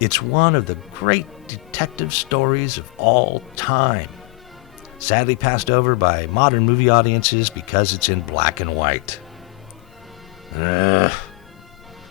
It's one of the great detective stories of all time. Sadly passed over by modern movie audiences because it's in black and white.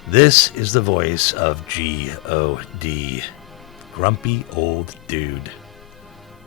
This is the voice of G.O.D. Grumpy old dude.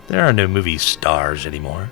There are no movie stars anymore.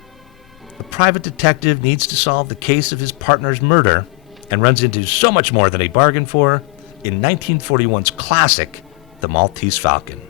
A private detective needs to solve the case of his partner's murder and runs into so much more than he bargained for in 1941's classic, The Maltese Falcon.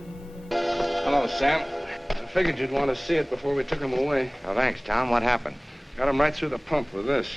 Hello, Sam. I figured you'd want to see it before we took him away. Oh, thanks, Tom. What happened? Got him right through the pump with this.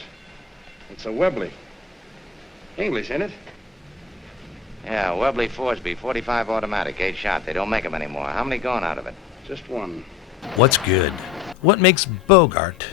It's a Webley. English, ain't it? Yeah, Webley Forsby, 45 automatic, 8 shot. They don't make them anymore. How many gone out of it? Just one. What's good? What makes Bogart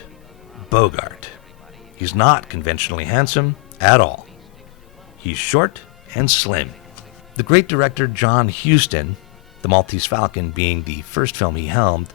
Bogart? He's not conventionally handsome at all. He's short and slim. The great director John Huston, The Maltese Falcon being the first film he helmed,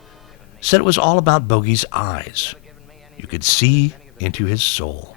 said it was all about Bogey's eyes. You could see into his soul.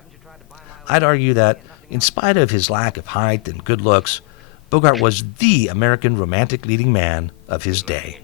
I'd argue that, in spite of his lack of height and good looks, Bogart was the American romantic leading man of his day,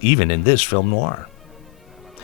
even in this film noir.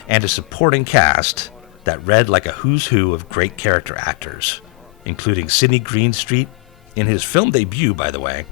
And a supporting cast that read like a who's who of great character actors, including Sidney Greenstreet, in his film debut, by the way,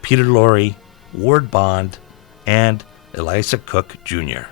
Peter Lorre, Ward Bond, and Eliza Cook Jr.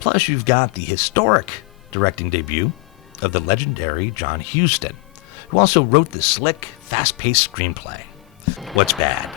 Plus, you've got the historic directing debut of the legendary John Huston, who also wrote the slick, fast-paced screenplay. What's bad?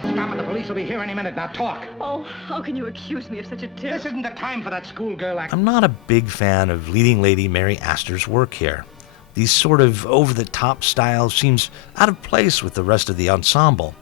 Stop it, the police will be here any minute. Now talk. Oh, how can you accuse me of such a terrible... This isn't the time for that schoolgirl act. I'm not a big fan of leading lady Mary Astor's work here. These sort of over-the-top style seems out of place with the rest of the ensemble.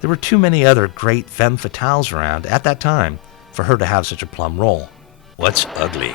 There were too many other great femme fatales around at that time for her to have such a plum role. What's ugly?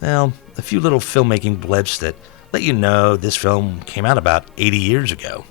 Well, a few little filmmaking blips that let you know this film came out about 80 years ago.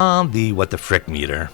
On the what the frick meter,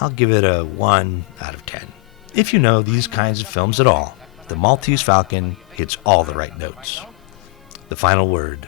I'll give it a 1 out of 10. If you know these kinds of films at all, The Maltese Falcon hits all the right notes. The final word.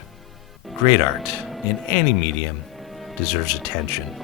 Great art, in any medium, deserves attention.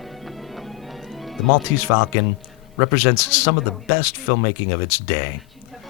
The Maltese Falcon represents some of the best filmmaking of its day,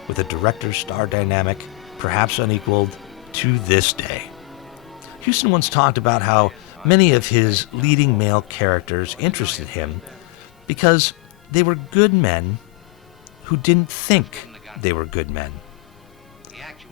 with a director-star dynamic perhaps unequaled to this day. Huston once talked about how many of his leading male characters interested him because they were good men who didn't think they were good men.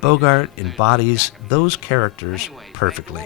Bogart embodies those characters perfectly,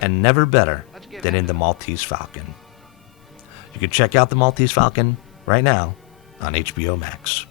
and never better than in The Maltese Falcon. You can check out The Maltese Falcon right now on HBOMax.